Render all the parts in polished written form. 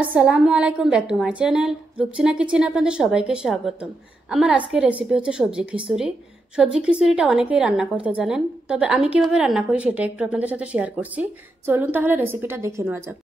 আসসালামু আলাইকুম, back to my channel Rupchina কিচেনে আপনাদের সবাইকে স্বাগতম। আমার আজকের রেসিপি হচ্ছে সবজি খিচুড়ি। সবজি খিচুড়িটা অনেকেই রান্না করতে জানেন, তবে আমি কিভাবে রান্না করি সেটা একটু আপনাদের সাথে শেয়ার করছি। চলুন তাহলে রেসিপিটা দেখে নেওয়া যাক।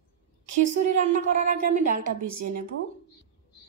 খিচুড়ি রান্না করার আগে আমি ডালটা ভিজিয়ে নেব।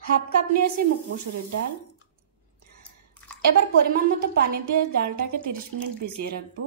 হাফ কাপ নিয়েছি মুগ মসুরের ডাল। এবার পরিমাণ মতো পানি দিয়ে ডালটাকে 30 মিনিট ভিজিয়ে রাখবো।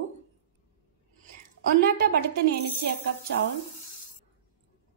অন্য একটা বাটিতে নিয়ে নিচ্ছি 1 কাপ চাউল।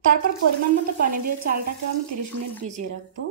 তারপর পরিমাণ মতো পানি দিয়ে চালটাকে আমি 30 মিনিট ভিজিয়ে রাখবো।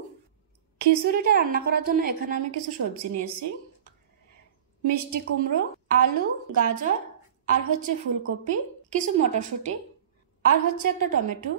খিচুড়িটা রান্না করার জন্য এখানে আমি কিছু সবজি নিয়েছি। মিষ্টি কুমড়ো, আলু, গাজর, আর হচ্ছে ফুলকপি, কিছু মটরশুঁটি, আর হচ্ছে একটা টমেটো।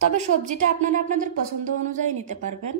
তবে সবজিটা আপনারা আপনাদের পছন্দ অনুযায়ী নিতে পারবেন।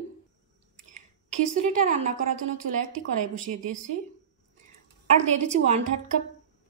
খিচুড়িটা রান্না করার জন্য চুলায় একটি কড়াই বসিয়ে দিয়েছি। আর দিয়ে দিচ্ছি 1/3 কাপ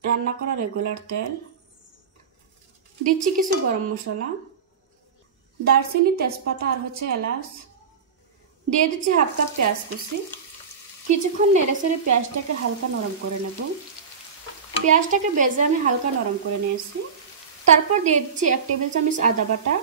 রান্না করা রেগুলার তেল। দিচ্ছি কিছু গরম মশলা, দারচিনি, তেজপাতা, আর হচ্ছে এলাচ। দিয়ে দিচ্ছি হাফ কাপ পেঁয়াজ কুচি। কিছুক্ষণ নেড়ে চেড়ে পেঁয়াজটাকে হালকা নরম করে নেব। পেঁয়াজটাকে ভেজে আমি হালকা নরম করে নিয়েছি। তারপর দিয়ে দিচ্ছি 1 টেবিল চামচ আদা বাটা,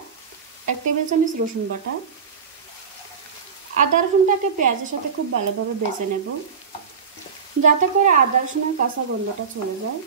1 টেবিল চামচ রসুন বাটা। আদা রসুনটাকে পেঁয়াজের সাথে খুব ভালোভাবে ভেজে নেব, যাতে করে আদা রসুনের কাঁচা গন্ধটা চলে যায়।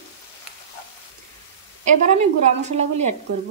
এবার আমি গুঁড়া মশলাগুলি অ্যাড করব।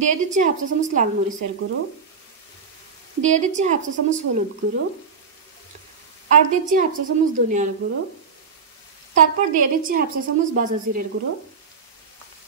দিয়ে দিচ্ছি হাফ চা চামচ লাল মরিচের গুঁড়ো, দিয়ে দিচ্ছি হাফ চা চামচ হলুদ গুঁড়ো, আর দিচ্ছি হাফ চা চামচ ধনিয়ার গুঁড়ো। তারপর দিয়ে দিচ্ছি হাফ চা চামচ ভাজা জিরের গুঁড়ো।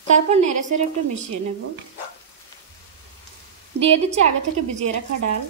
তারপর নেড়ে চেড়ে একটু মিশিয়ে নেব। দিয়ে দিচ্ছি আগে থেকে ভিজিয়ে রাখা ডাল।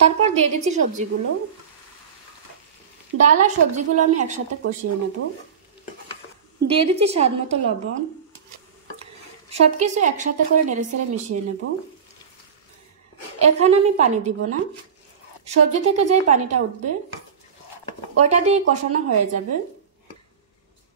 তারপর দিয়ে দিচ্ছি সবজিগুলো। ডাল আর সবজিগুলো আমি একসাথে কষিয়ে নেব। দিয়ে দিচ্ছি স্বাদ মতো লবণ। সব কিছু একসাথে করে নেড়ে চেড়ে মিশিয়ে নেব। এখানে আমি পানি দিব না, সবজি থেকে যে পানিটা উঠবে ওটা দিয়ে কষানো হয়ে যাবে।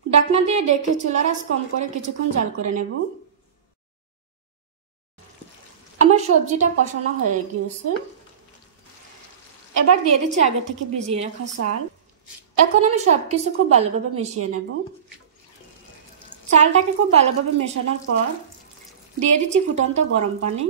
ঢাকনা দিয়ে ডেকে চুলার আঁচ কম করে কিছুক্ষণ জাল করে নেব। আমার সবজিটা কষানো হয়ে গিয়েছে। এবার দিয়ে দিচ্ছি আগে থেকে ভিজিয়ে রাখা চাল। এখন আমি সব কিছু খুব ভালোভাবে মিশিয়ে নেব। চালটাকে খুব ভালোভাবে মেশানোর পর দিয়ে দিচ্ছি ফুটন্ত গরম পানি।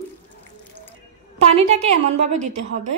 পানিটাকে এমনভাবে দিতে হবে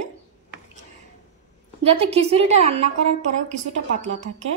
যাতে খিচুড়িটা রান্না করার পরেও কিছুটা পাতলা থাকে।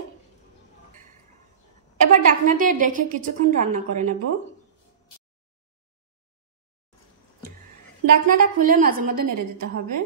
এবার ঢাকনা দিয়ে ঢেকে কিছুক্ষণ রান্না করে নেব। ঢাকনাটা খুলে মাঝে মধ্যে নেড়ে দিতে হবে।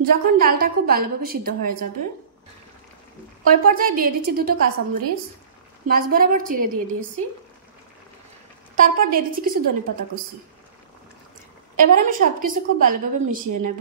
যখন ডালটা খুব ভালোভাবে সিদ্ধ হয়ে যাবে ওই পর্যায়ে দিয়ে দিচ্ছি 2টো কাঁচামরিচ মাছ বরাবর চিড়ে দিয়ে দিয়েছি। তারপর দিয়ে দিচ্ছি কিছু ধনেপাতা কুচি। এবার আমি সবকিছু খুব ভালোভাবে মিশিয়ে নেব।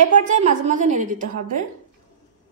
এই পর্যায়ে মাঝে মাঝে নেড়ে দিতে হবে,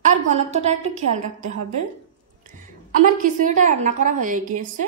আর ঘনত্বটা একটু খেয়াল রাখতে হবে। আমার খিচুড়িটা রান্না করা হয়ে গিয়েছে।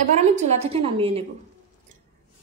এবার আমি চুলা থেকে নামিয়ে নেব।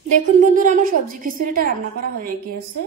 দেখুন বন্ধুরা, আমার সবজি খিচুড়িটা রান্না করা হয়ে গিয়েছে।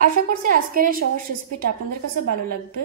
আশা করছি আজকের এই সহজ রেসিপিটা আপনাদের কাছে ভালো লাগবে।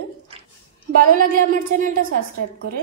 ভালো লাগলে আমার চ্যানেলটা সাবস্ক্রাইব করে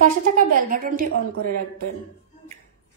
পাশে থাকা বেল বাটনটি অন করে রাখবেন।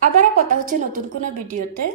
আবারও কথা হচ্ছে নতুন কোনো ভিডিওতে।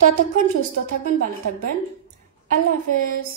ততক্ষণ সুস্থ থাকবেন, ভালো থাকবেন। আল্লাহ হাফেজ।